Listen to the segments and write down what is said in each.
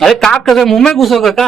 अरे का कर रहे, मुंह में घुसोगे का?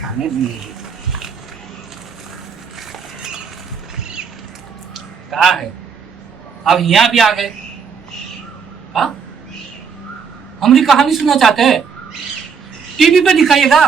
खाने नहीं। कहा है? अब यहाँ भी आ गए। हाँ, हमारी कहानी सुनना चाहते हैं? टीवी पे दिखाइएगा।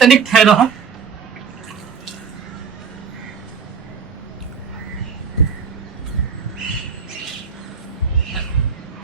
तनिक ठहरो। हाँ,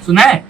सुना है?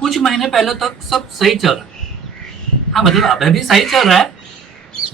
कुछ महीने पहले तक सब सही चल रहा है। हाँ मतलब अभी भी सही चल रहा है,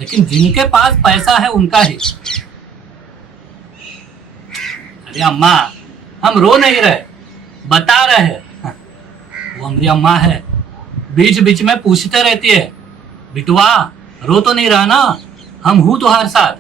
लेकिन जिनके पास पैसा है उनका ही। अरे अम्मा, हम रो नहीं रहे, बता रहे हैं। हाँ, वो हमारी अम्मा है, बीच बीच में पूछते रहती है, बिटवा रो तो नहीं रहा ना, हम हूं तुम्हारे साथ।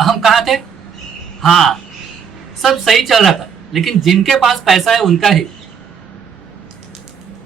हम कहा थे? हाँ, सब सही चल रहा था, लेकिन जिनके पास पैसा है उनका ही।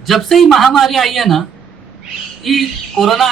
जब से ही महामारी आई है ना, ये कोरोना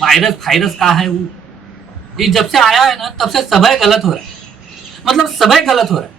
वायरस का है वो, ये जब से आया है ना तब से सब गलत हो रहा है। मतलब सब गलत हो रहा है।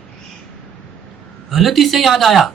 गलती से याद आया,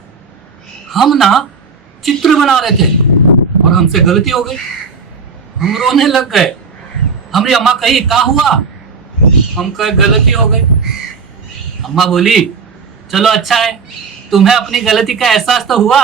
हम ना चित्र बना रहे थे और हमसे गलती हो गई, हम रोने लग गए। हमारी अम्मा कही क्या हुआ? हम कहे गलती हो गई। अम्मा बोली चलो अच्छा है, तुम्हें अपनी गलती का एहसास तो हुआ,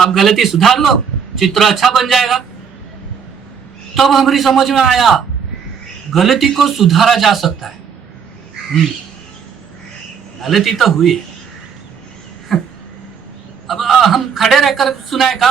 अब गलती सुधार लो, चित्र अच्छा बन जाएगा। तब हमारी समझ में आया गलती को सुधारा जा सकता है। गलती तो हुई है। अब हम खड़े रहकर सुनाए का?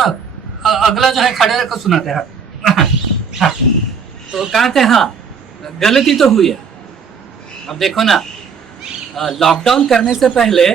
अगला जो है खड़े रहकर सुनाते हैं। तो कहते हैं हाँ, गलती तो हुई है। अब देखो ना, लॉकडाउन करने से पहले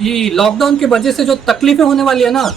ये लॉकडाउन की वजह से जो तकलीफें होने वाली है ना,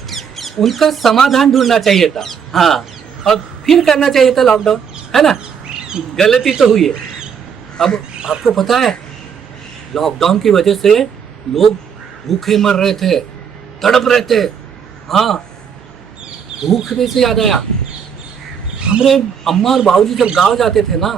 उनका समाधान ढूंढना चाहिए था। हाँ, और फिर करना चाहिए था लॉकडाउन, है ना? गलती तो हुई है। अब आपको पता है, लॉकडाउन की वजह से लोग भूखे मर रहे थे, तड़प रहे थे। हाँ, भूखने से याद आया, हमारे अम्मा और बाबूजी जब गांव जाते थे ना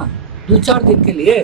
2-4 दिन के लिए,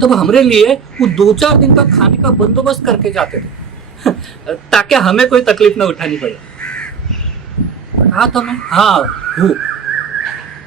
तब हमारे लिए वो 2-4 दिन का खाने का बंदोबस्त करके जाते थे ताकि हमें कोई तकलीफ ना उठानी पड़े। हाँ तो मैं, हाँ, भूख,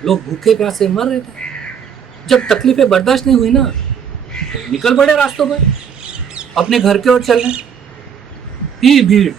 लोग भूखे प्यासे मर रहे थे। जब तकलीफें बर्दाश्त नहीं हुई ना, तो निकल पड़े रास्तों पर अपने घर की ओर चलने। ही भीड़,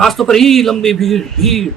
रास्तों पर ही लंबी भीड़ भीड़,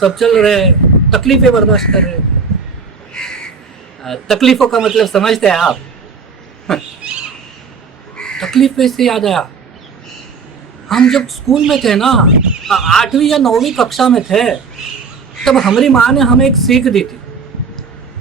सब चल रहे, तकलीफें बर्दाश्त कर रहे। तकलीफों का मतलब समझते हैं आप? तकलीफ से याद आया, हम जब स्कूल में थे ना, 8वीं या 9वीं कक्षा में थे, तब हमारी माँ ने हमें एक सीख दी थी।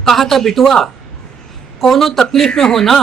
कहा था बिटुआ, कोनो तकलीफ में हो ना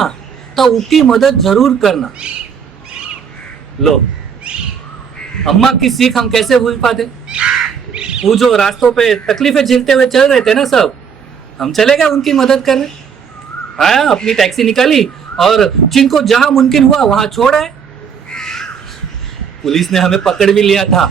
तो उसकी मदद जरूर करना। लो, अम्मा की सीख हम कैसे भूल पाते? वो जो रास्तों पे तकलीफें झेलते हुए चल रहे थे ना सब, हम चले गए उनकी मदद करने। हाँ, अपनी टैक्सी निकाली और जिनको जहां मुमकिन हुआ वहां छोड़ आए। पुलिस ने हमें पकड़ भी लिया था,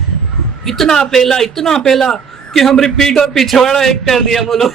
इतना पेला कि हमारी पीठ और पिछवाड़ा एक कर दिया। बोलो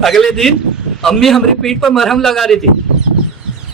अगले दिन अम्मी हमारी पीठ पर मरहम लगा रही थी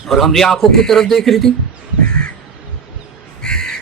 और हमारी आंखों की तरफ देख रही थी।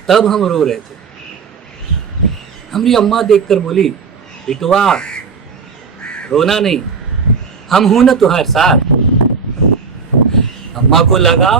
तब हम रो रहे थे। हमारी अम्मा देखकर बोली, बिटवा रोना नहीं, हम हूं ना तुम्हारे साथ। अम्मा को लगा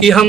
कि हम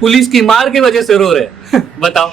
पुलिस की मार की वजह से रो रहे। बताओ,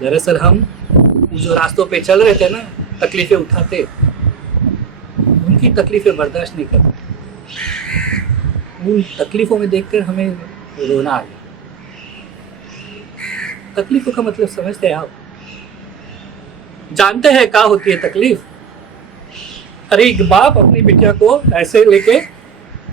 दरअसल हम जो रास्तों पे चल रहे थे ना, तकलीफें उठाते, उनकी तकलीफें बर्दाश्त नहीं करते। उन तकलीफों में देखकर हमें रोना आ गया। तकलीफों का मतलब समझते हैं आप? जानते हैं क्या होती है तकलीफ? अरे एक बाप अपनी बिटिया को ऐसे लेके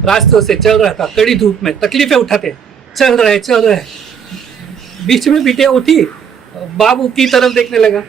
रास्तों से चल रहा था, कड़ी धूप में, तकलीफें उठाते, चल रहे। बीच में बिटिया उठी, बाबू की तरफ देखने लगा।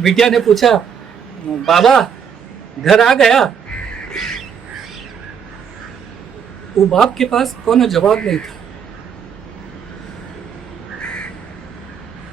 बिटिया ने पूछा, बाबा घर आ गया? वो बाप के पास कोनो जवाब नहीं था।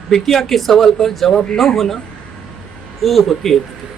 बिटिया के सवाल पर जवाब न होना वो होती है तकलीफ।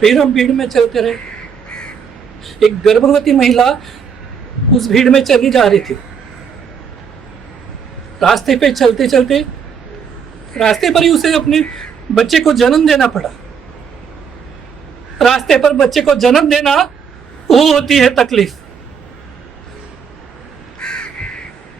फिर हम भीड़ में चलते रहे। एक गर्भवती महिला उस भीड़ में चली जा रही थी। रास्ते पे चलते चलते रास्ते पर ही उसे अपने बच्चे को जन्म देना पड़ा। रास्ते पर बच्चे को जन्म देना वो होती है तकलीफ।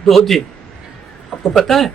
2 दिन, आपको पता है,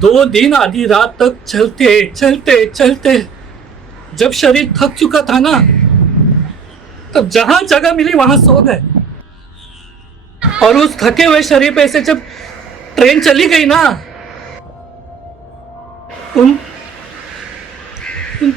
2 दिन आधी रात तक चलते चलते चलते जब शरीर थक चुका था ना, तब जहां जगह मिली वहां सो गए। और उस थके हुए शरीर पे से जब ट्रेन चली गई ना, उन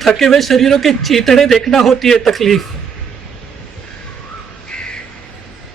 थके हुए शरीरों के चीतड़े देखना होती है तकलीफ।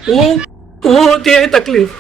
वो होती है तकलीफ।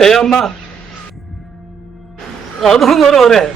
ए अम्मा, अब हम रो रहे हैं,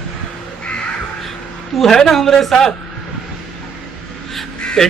तू है ना हमारे साथ।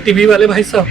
टीवी वाले भाई साहब,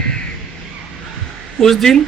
उस दिन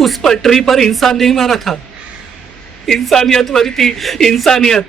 उस पटरी पर इंसान नहीं मारा था, इंसानियत मरी थी, इंसानियत।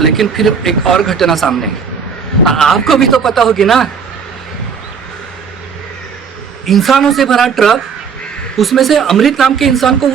लेकिन फिर एक और घटना सामने आई। आपको भी तो पता होगी ना, इंसानों से भरा ट्रक, उसमें से अमृत नाम के इंसान को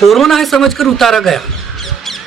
कोरोना है समझकर उतारा गया।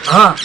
हाँ,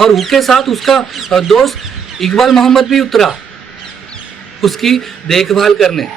और उसके साथ उसका दोस्त इकबाल मोहम्मद भी उतरा उसकी देखभाल करने।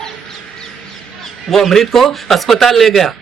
वो अमृत को अस्पताल ले गया,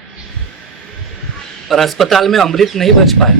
और अस्पताल में अमृत नहीं बच पाया।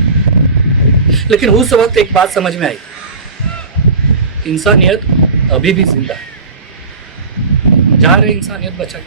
लेकिन उस वक्त एक बात समझ में आई, इंसानियत अभी भी जिंदा है, जा रहे इंसानियत बचा।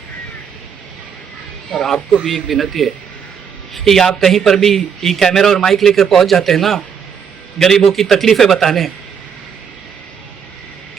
और आपको भी एक विनती है कि आप कहीं पर भी ये कैमरा और माइक लेकर पहुंच जाते हैं ना, गरीबों की तकलीफें बताने,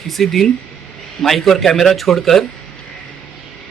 किसी दिन माइक और कैमरा छोड़कर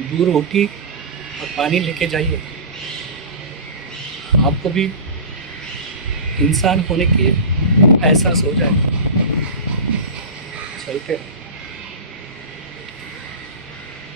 दूर रोटी और पानी लेके जाइए। आपको भी इंसान होने की एहसास हो जाए। चलते हैं।